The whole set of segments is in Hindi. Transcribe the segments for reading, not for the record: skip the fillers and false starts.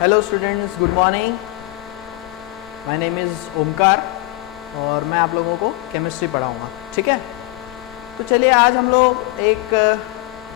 Hello students, good morning. My name is Omkar और मैं आप लोगों को केमिस्ट्री पढ़ाऊँगा। ठीक है, तो चलिए आज हम लोग एक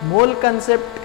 मोल कंसेप्ट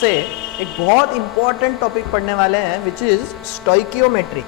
से एक बहुत इम्पॉर्टेंट टॉपिक पढ़ने वाले हैं विच इज़ स्टोइकियोमेट्री।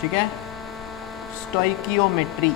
ठीक है, स्टोइकियोमेट्री।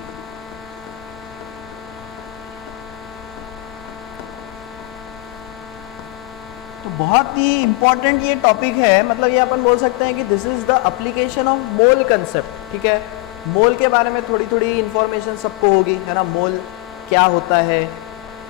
तो बहुत ही इम्पॉर्टेंट ये टॉपिक है, मतलब ये अपन बोल सकते हैं कि this is the application of mole concept. ठीक है, मोल के बारे में थोड़ी थोड़ी इन्फॉर्मेशन सबको होगी, है ना। मोल क्या होता है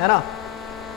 ना।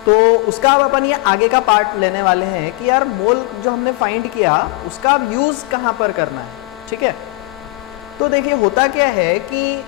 तो उसका अब अपन ये आगे का पार्ट लेने वाले हैं कि यार मोल जो हमने फाइंड किया उसका अब यूज़ कहाँ पर करना है। ठीक है, तो देखिए होता क्या है कि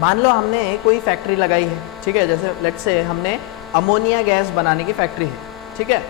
मान लो हमने कोई फैक्ट्री लगाई है। ठीक है, जैसे लेट्स से हमने अमोनिया गैस बनाने की फैक्ट्री है। ठीक है,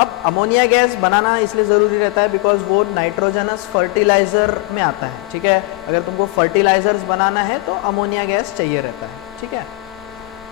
अब अमोनिया गैस बनाना इसलिए ज़रूरी रहता है बिकॉज वो नाइट्रोजनस फर्टिलाइज़र में आता है। ठीक है, अगर तुमको फर्टिलाइजर्स बनाना है तो अमोनिया गैस चाहिए रहता है। ठीक है,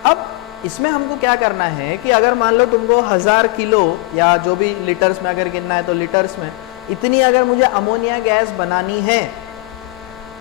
अब इसमें हमको क्या करना है कि अगर मान लो तुमको 1000 किलो या जो भी लीटर्स में अगर गिनना है तो लीटर्स में इतनी अगर मुझे अमोनिया गैस बनानी है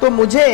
तो मुझे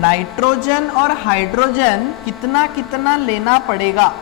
नाइट्रोजन और हाइड्रोजन कितना कितना लेना पड़ेगा।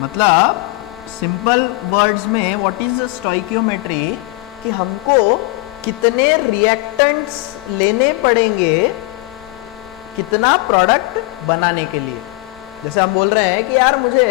मतलब सिंपल वर्ड्स में व्हाट इज स्टोइकियोमेट्री कि हमको कितने रिएक्टेंट्स लेने पड़ेंगे कितना प्रोडक्ट बनाने के लिए। जैसे हम बोल रहे हैं कि यार मुझे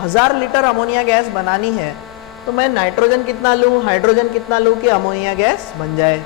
1000 लीटर अमोनिया गैस बनानी है तो मैं नाइट्रोजन कितना लूँ, हाइड्रोजन कितना लूँ कि अमोनिया गैस बन जाए।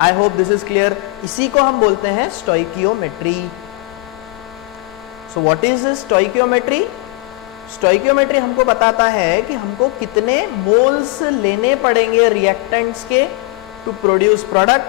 I hope this is clear. इसी को हम बोलते हैं stoichiometry. So what is stoichiometry? Stoichiometry हमको बताता है कि हमको कितने मोल्स लेने पड़ेंगे रिएक्टेंट्स के टू प्रोड्यूस प्रोडक्ट,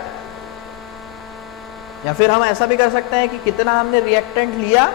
या फिर हम ऐसा भी कर सकते हैं कि कितना हमने रिएक्टेंट लिया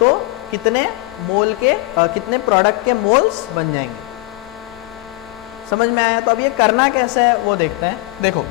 तो कितने मोल के कितने प्रोडक्ट के मोल्स बन जाएंगे। समझ में आया? तो अब ये करना कैसे है वो देखते हैं। देखो,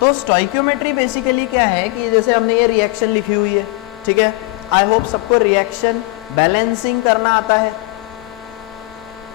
तो स्टोइकियोमेट्री बेसिकली क्या है कि जैसे हमने ये रिएक्शन लिखी हुई है। ठीक है, आई होप सबको रिएक्शन बैलेंसिंग करना आता है।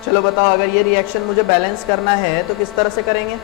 चलो बताओ, अगर ये रिएक्शन मुझे बैलेंस करना है तो किस तरह से करेंगे?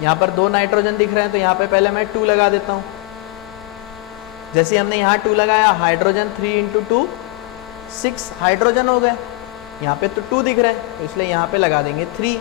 यहाँ पर 2 नाइट्रोजन दिख रहे हैं तो यहाँ पे पहले मैं 2 लगा देता हूँ। जैसे हमने यहाँ 2 लगाया, हाइड्रोजन 3 × 2 6 हाइड्रोजन हो गए। यहाँ पे तो 2 दिख रहे हैं तो इसलिए यहाँ पे लगा देंगे 3।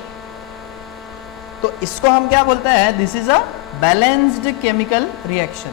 तो इसको हम क्या बोलते हैं? This is a balanced chemical reaction.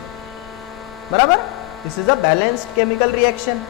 बराबर, this is a balanced chemical reaction.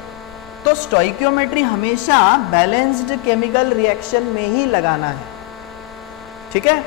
तो स्टोइकियोमेट्री हमेशा बैलेंस्ड केमिकल रिएक्शन में ही लगाना है। ठीक है,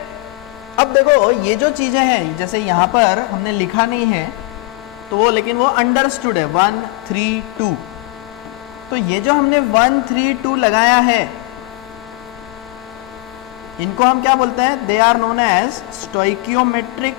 अब देखो ये जो चीजें हैं जैसे यहाँ पर हमने लिखा नहीं है तो वो, लेकिन वो अंडरस्टूड है 1 3 2। तो ये जो हमने 1 3 2 लगाया है इनको हम क्या बोलते हैं? They are known as stoichiometric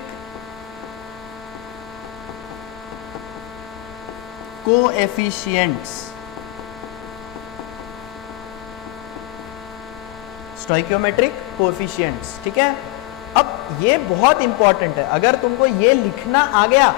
coefficients. Stoichiometric coefficients. ठीक है, अब ये बहुत इंपॉर्टेंट है। अगर तुमको ये लिखना आ गया,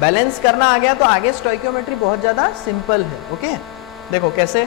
बैलेंस करना आ गया तो आगे स्टोइकियोमेट्री बहुत ज्यादा सिंपल है। ओके, देखो कैसे।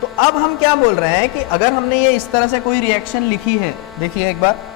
तो अब हम क्या बोल रहे हैं कि अगर हमने ये इस तरह से कोई रिएक्शन लिखी है, देखिए एक बार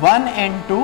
1N2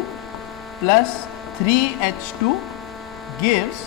plus 3H2 gives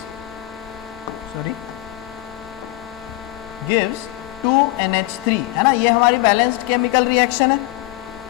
2NH3, है ना। ये हमारी बैलेंस्ड केमिकल रिएक्शन है।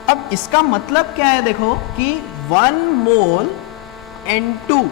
अब इसका मतलब क्या है? देखो कि 1 मोल N2,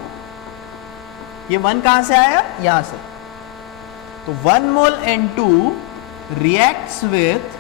ये 1 कहां से आया? यहां से। तो 1 मोल N2 reacts with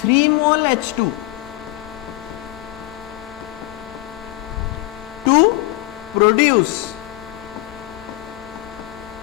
3 mole H2 to produce,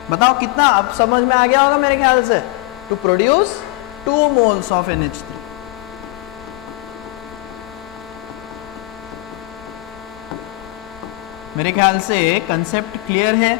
बताओ कितना? अब समझ में आ गया होगा मेरे ख्याल से। To produce 2 moles of NH3। मेरे ख्याल से कंसेप्ट क्लियर है।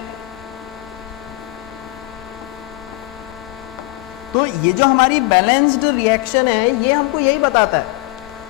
तो ये जो हमारी बैलेंस्ड रिएक्शन है ये हमको यही बताता है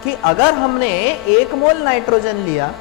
कि अगर हमने 1 मोल नाइट्रोजन लिया,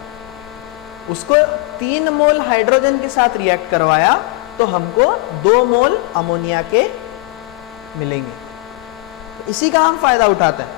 उसको 3 मोल हाइड्रोजन के साथ रिएक्ट करवाया, तो हमको 2 मोल अमोनिया के मिलेंगे। तो इसी का हम फायदा उठाते हैं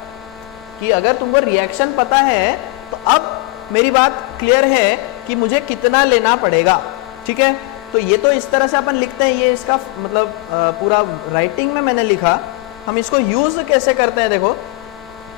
कि अगर तुमको रिएक्शन पता है तो अब मेरी बात क्लियर है कि मुझे कितना लेना पड़ेगा। ठीक है, तो ये तो इस तरह से अपन लिखते हैं, ये इसका मतलब पूरा राइटिंग में मैंने लिखा। हम इसको यूज कैसे करते हैं देखो,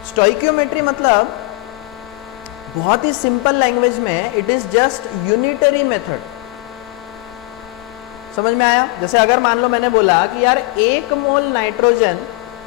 स्टोइकियोमेट्री मतलब बहुत ही सिंपल लैंग्वेज में it is just unitary method. समझ में आया? जैसे अगर मान लो मैंने बोला कि यार 1 मोल नाइट्रोजन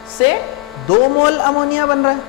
से 2 मोल अमोनिया बन रहा है,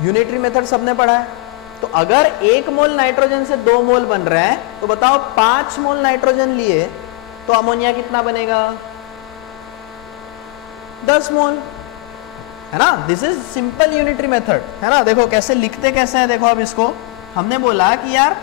यूनिटरी मेथड सबने पढ़ा है। तो अगर 1 मोल नाइट्रोजन से 2 मोल बन रहा है, तो बताओ 5 मोल नाइट्रोजन लिए तो अमोनिया कितना बनेगा? 10 मोल, है ना? This is simple unitary method, है ना? देखो कैसे लिखते कैसे हैं, देखो अब इसको हमने बोला कि यार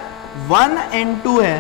1N2 है,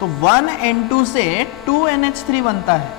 तो 1N2 से 2NH3 बनता है,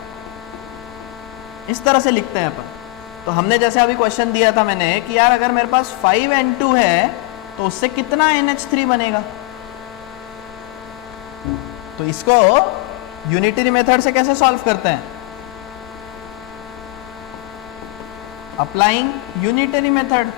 इस तरह से लिखते हैं अपन। तो हमने जैसे अभी क्वेश्चन दिया था मैंने कि यार अगर मेरे पास 5N2 है तो उससे कितना NH3 बनेगा? तो इसको यूनिटरी मेथड से कैसे सॉल्व करते हैं? Applying unitary method.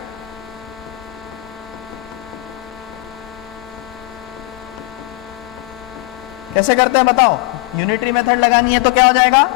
कैसे करते हैं बताओ? यूनिटरी मेथड लगानी है तो क्या हो जाएगा?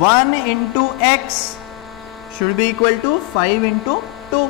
1 into x should be equal to 5 into 2।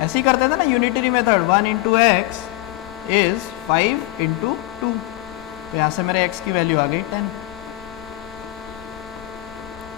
ऐसे ही करते थे ना unitary method, 1 into x is 5 into 2। तो यहां से मेरे x की वैल्यू आ गई 10।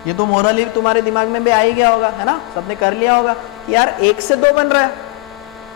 ये तो मोरली तुम्हारे दिमाग में भी आ ही गया होगा, है ना? सबने कर लिया होगा कि यार 1 से 2 बन रहा है,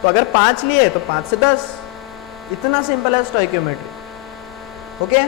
तो अगर 5 लिए तो 5 से 10। इतना सिंपल है स्टोइकियोमेट्री। ओके,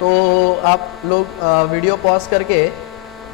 तो आप लोग वीडियो पॉज करके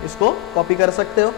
इसको कॉपी कर सकते हो।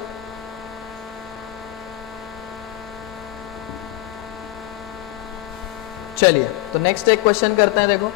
चलिए, तो नेक्स्ट एक क्वेश्चन करते हैं। देखो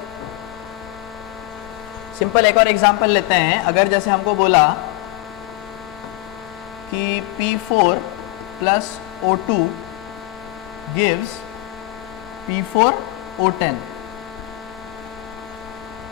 सिंपल एक और एग्जांपल लेते हैं। अगर जैसे हमको बोला कि P4 plus O2 gives P4O10,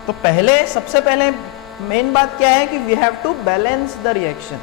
तो सबसे पहले मेन बात क्या है कि we have to balance the reaction.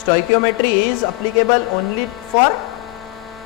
Stoichiometry is applicable only for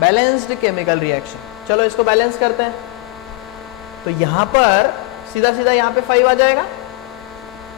balanced chemical reaction. चलो इसको बैलेंस करते हैं। तो यहां पर सीधा सीधा यहां पे 5 आ जाएगा,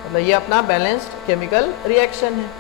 मतलब ये अपना बैलेंस्ड केमिकल रिएक्शन है।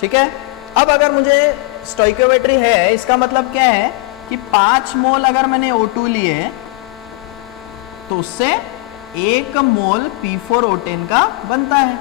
ठीक है, अब अगर मुझे स्टोइकियोमेट्री है, इसका मतलब क्या है कि 5 मोल अगर मैंने O2 लिए तो उससे 1 मोल P4O10 का बनता है।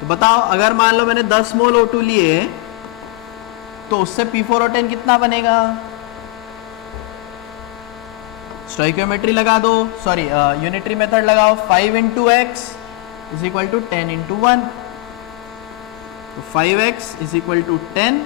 तो बताओ अगर मान लो मैंने 10 मोल O2 लिए तो उससे P4O10 कितना बनेगा? स्टोइकियोमेट्री लगा दो, सॉरी यूनिटरी मेथड लगाओ। 5 into x is equal to 10 into 1, तो 5x इज इक्वल टू 10,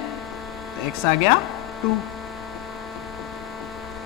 तो x आ गया 2।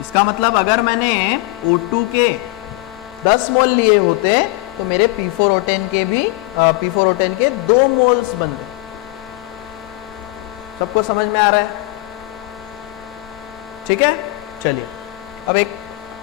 इसका मतलब अगर मैंने O2 के 10 मोल लिए होते तो मेरे P4O10 के 2 मोल्स बनते। सबको समझ में आ रहा है? ठीक है, चलिए अब एक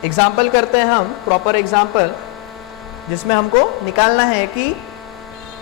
एग्जाम्पल करते हैं हम, प्रॉपर एग्जाम्पल, जिसमें हमको निकालना है कि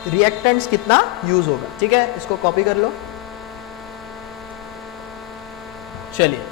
रिएक्टेंट्स कितना यूज होगा। ठीक है, इसको कॉपी कर लो। चलिए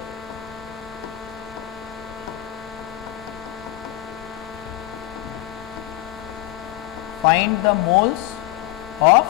find the moles of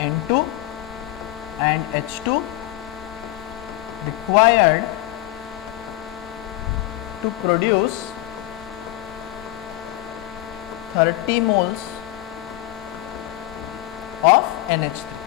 N2 and H2 required to produce 30 moles of NH3।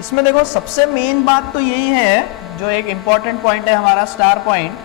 इसमें देखो सबसे मेन बात तो यही है, जो एक इंपॉर्टेंट पॉइंट है हमारा स्टार पॉइंट,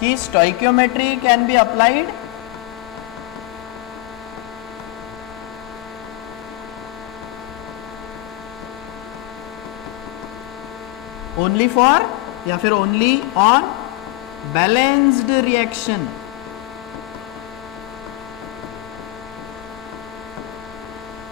कि stoichiometry can be applied only for या फिर ओनली ऑन बैलेंस्ड रिएक्शन।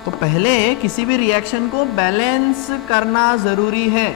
तो पहले किसी भी रिएक्शन को बैलेंस करना जरूरी है।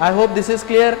I hope this is clear.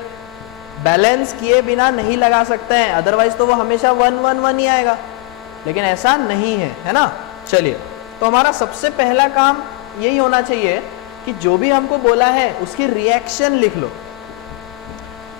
Balance किए बिना नहीं लगा सकते हैं, अदरवाइज तो वो हमेशा 1 1 1 ही आएगा, लेकिन ऐसा नहीं है, है ना। चलिए, तो हमारा सबसे पहला काम यही होना चाहिए कि जो भी हमको बोला है उसकी रिएक्शन लिख लो।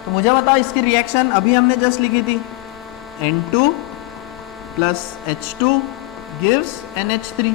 तो मुझे बताओ इसकी रिएक्शन अभी हमने जस्ट लिखी थी, N2 plus H2 gives NH3।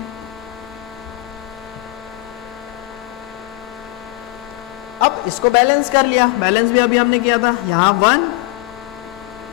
अब इसको बैलेंस कर लिया, बैलेंस भी अभी हमने किया था, यहाँ 1,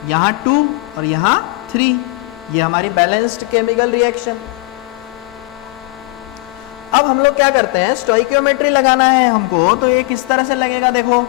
यहाँ 2 और यहाँ 3, ये हमारी बैलेंस्ड केमिकल रिएक्शन। अब हम लोग क्या करते हैं, स्टोइकियोमेट्री लगाना है हमको, तो ये किस तरह से लगेगा देखो।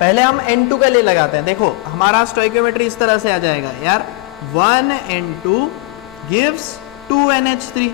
पहले हम N2 के लिए लगाते हैं। देखो हमारा स्टोइकियोमेट्री इस तरह से आ जाएगा यार, 1N2 गिव्स 2NH3।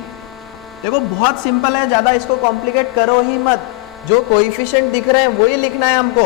देखो बहुत सिंपल है, ज्यादा इसको कॉम्प्लिकेट करो ही मत, जो कोएफिशिएंट दिख रहे हैं वही लिखना है हमको।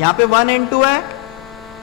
यहाँ पे 1N2 है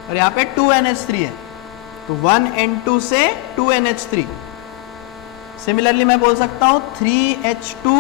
और यहाँ पे 2NH3 है, तो 1N2 से 2NH3। सिमिलरली मैं बोल सकता हूं 3H2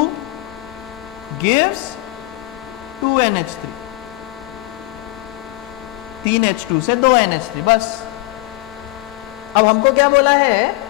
गिव्स 2NH3, 3H2 से 2NH3 बस। अब हमको क्या बोला है,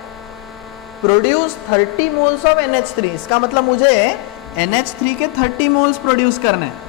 प्रोड्यूस 30 मोल्स ऑफ NH3। इसका मतलब मुझे NH3 के 30 मोल्स प्रोड्यूस करने हैं।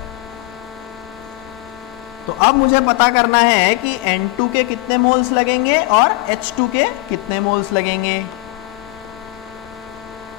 तो अब मुझे पता करना है कि N2 के कितने मोल्स लगेंगे और H2 के कितने मोल्स लगेंगे।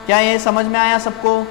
क्या ये समझ में आया सबको?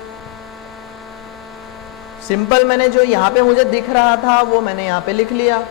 सिंपल, मैंने जो यहाँ पे मुझे दिख रहा था वो मैंने यहाँ पे लिख लिया,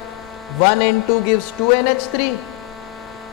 1N2 gives 2NH3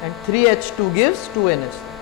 and 3H2 gives 2NH3।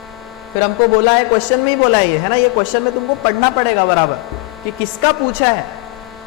फिर हमको बोला है, क्वेश्चन में ही बोला है ये, है ना, ये क्वेश्चन में तुमको पढ़ना पड़ेगा बराबर कि किसका पूछा है।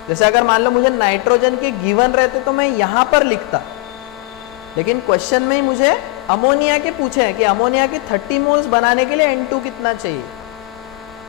जैसे अगर मान लो मुझे नाइट्रोजन के गिवन रहते तो मैं यहाँ पर लिखता, लेकिन क्वेश्चन में ही मुझे अमोनिया के पूछे हैं कि अमोनिया के 30 मोल्स बनाने के लिए N2 कितना चाहिए,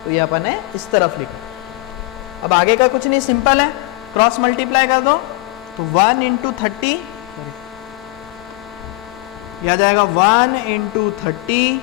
तो ये अपन ने इस तरफ लिखा। अब आगे का कुछ नहीं, सिंपल है, क्रॉस मल्टीप्लाई कर दो, तो 1 इंटू 30 यह आ जाएगा, 1 into 30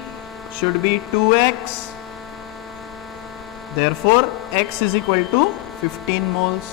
should be 2x, therefore x is equal to 15 moles,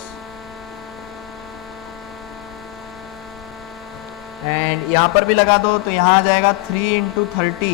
and यहां पर भी लगा दो तो यहां आ जाएगा 3 into 30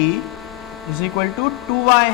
is equal to 2y,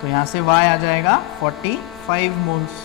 तो यहां से y आ जाएगा 45 मोल्स।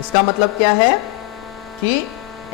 इसका मतलब क्या है कि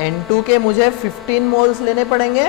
N2 के मुझे 15 मोल्स लेने पड़ेंगे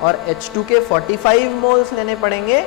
और H2 के 45 मोल्स लेने पड़ेंगे,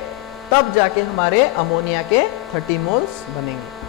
तब जाके हमारे अमोनिया के 30 मोल्स बनेंगे।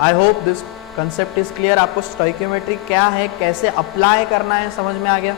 I hope this concept is clear. आपको स्टोइकियोमेट्री क्या है, कैसे अप्लाई करना है, समझ में आ गया?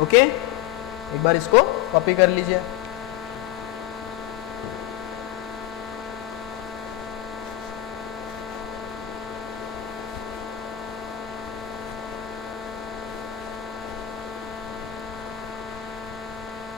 ओके, एक बार इसको कॉपी कर लीजिए।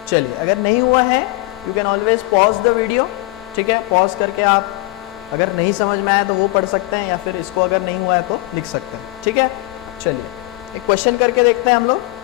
चलिए, अगर नहीं हुआ है you can always pause the video, ठीक है, पॉज करके आप अगर नहीं समझ में आया तो वो पढ़ सकते हैं, या फिर इसको अगर नहीं हुआ है तो लिख सकते हैं, ठीक है। चलिए एक क्वेश्चन करके देखते हैं हम लोग।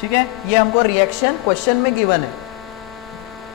ठीक है, ये हमको रिएक्शन क्वेश्चन में गिवन है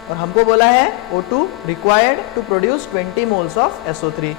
और हमको बोला है O2 required to produce 20 moles of SO3।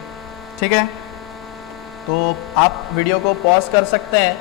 ठीक है, तो आप वीडियो को पॉज कर सकते हैं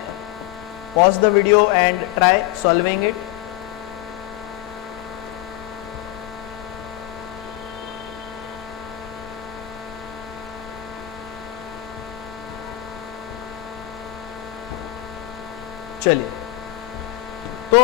pause the video and try solving it. चलिए, तो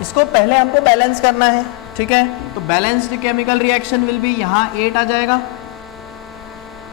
इसको पहले हमको बैलेंस करना है, ठीक है। तो balanced chemical reaction will be, यहाँ 8 आ जाएगा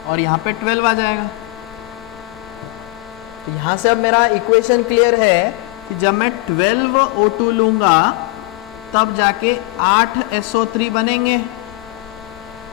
और यहाँ पे 12 आ जाएगा। तो यहाँ से अब मेरा इक्वेशन क्लियर है कि जब मैं 12 O2 लूँगा तब जाके 8 SO3 बनेंगे।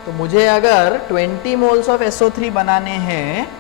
तो मुझे अगर 20 मोल्स ऑफ SO3 बनाने हैं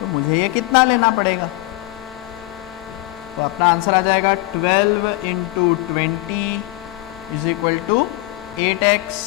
तो मुझे ये कितना लेना पड़ेगा? तो अपना आंसर आ जाएगा 12 × 20 is equal to 8x,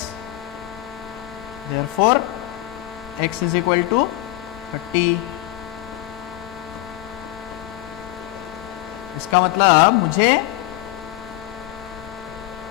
therefore x is equal to 30। इसका मतलब मुझे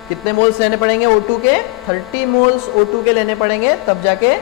कितने मोल्स लेने पड़ेंगे O2 के? 30 मोल्स O2 के लेने पड़ेंगे, तब जाके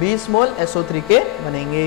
20 मोल SO3 के बनेंगे।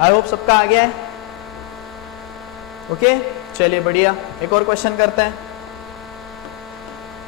आई होप सबका आ गया है। ओके, चलिए बढ़िया। एक और क्वेश्चन करते हैं।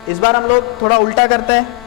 इस बार हम लोग थोड़ा उल्टा करते हैं।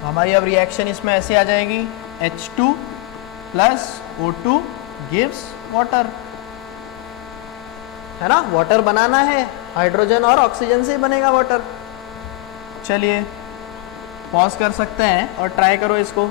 हमारी अब रिएक्शन इसमें ऐसे आ जाएगी, H2 plus O2 gives water, है ना। वाटर बनाना है, हाइड्रोजन और ऑक्सीजन से ही बनेगा वाटर। चलिए पॉज कर सकते हैं और ट्राई करो इसको।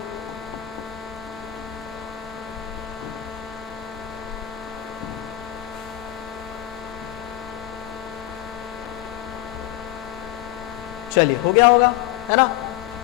चलिए हो गया होगा, है ना।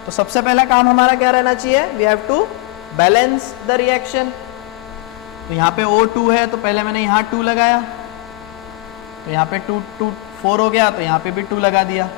तो सबसे पहला काम हमारा क्या रहना चाहिए? We have to balance the reaction. तो यहाँ पे O2 है तो पहले मैंने यहाँ 2 लगाया, तो यहाँ पे 2 2 4 हो गया, तो यहाँ पे भी 2 लगा दिया।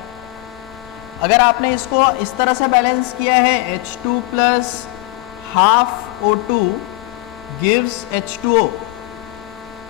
अगर आपने इसको इस तरह से बैलेंस किया है, H2 plus half O2 gives H2O,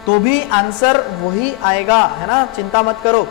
तो भी आंसर वही आएगा, है ना। चिंता मत करो।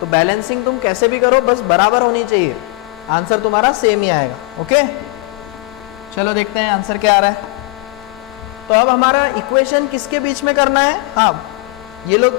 तो बैलेंसिंग तुम कैसे भी करो, बस बराबर होनी चाहिए, आंसर तुम्हारा सेम ही आएगा। ओके, चलो देखते हैं आंसर क्या आ रहा है। तो अब हमारा इक्वेशन किसके बीच में करना है? हाँ, ये लोग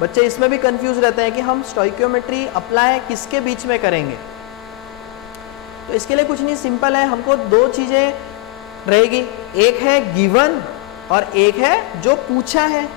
बच्चे इसमें भी कंफ्यूज रहते हैं कि हम स्टोइकियोमेट्री अप्लाई किसके बीच में करेंगे। तो इसके लिए कुछ नहीं, सिंपल है। हमको दो चीजें रहेगी, एक है गिवन और एक है जो पूछा है।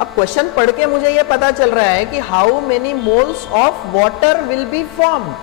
अब क्वेश्चन पढ़ के मुझे ये पता चल रहा है कि how many moles of water will be form,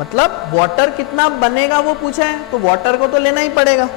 मतलब वाटर कितना बनेगा वो पूछा है, तो वाटर को तो लेना ही पड़ेगा,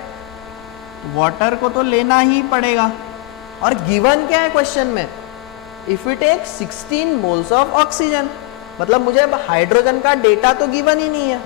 वाटर को तो लेना ही पड़ेगा। और गिवन क्या है क्वेश्चन में? If you take 16 moles of oxygen, मतलब मुझे अब हाइड्रोजन का डेटा तो गिवन ही नहीं है,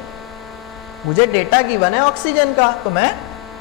मुझे डेटा गिवन है ऑक्सीजन का, तो मैं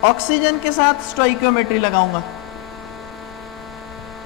ऑक्सीजन के साथ स्टोइकियोमेट्री लगाऊंगा।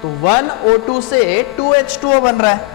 तो 1 O2 से 2 H2O बन रहा है।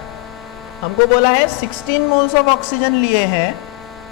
हमको बोला है 16 मोल्स ऑफ ऑक्सीजन लिए हैं,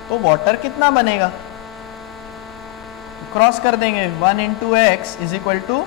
तो वाटर कितना बनेगा? क्रॉस कर देंगे, 1 × x इज इक्वल टू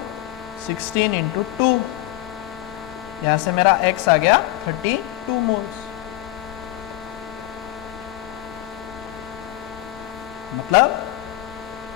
16 × 2। यहां से मेरा x आ गया 32 मोल्स। मतलब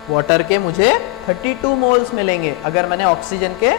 वाटर के मुझे 32 मोल्स मिलेंगे अगर मैंने ऑक्सीजन के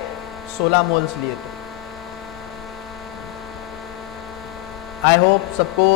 16 मोल्स लिए तो। आई होप सबको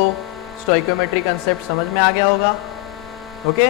स्टोइकियोमेट्री कंसेप्ट समझ में आ गया होगा। ओके,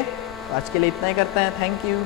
आज के लिए इतना ही करते हैं। Thank you.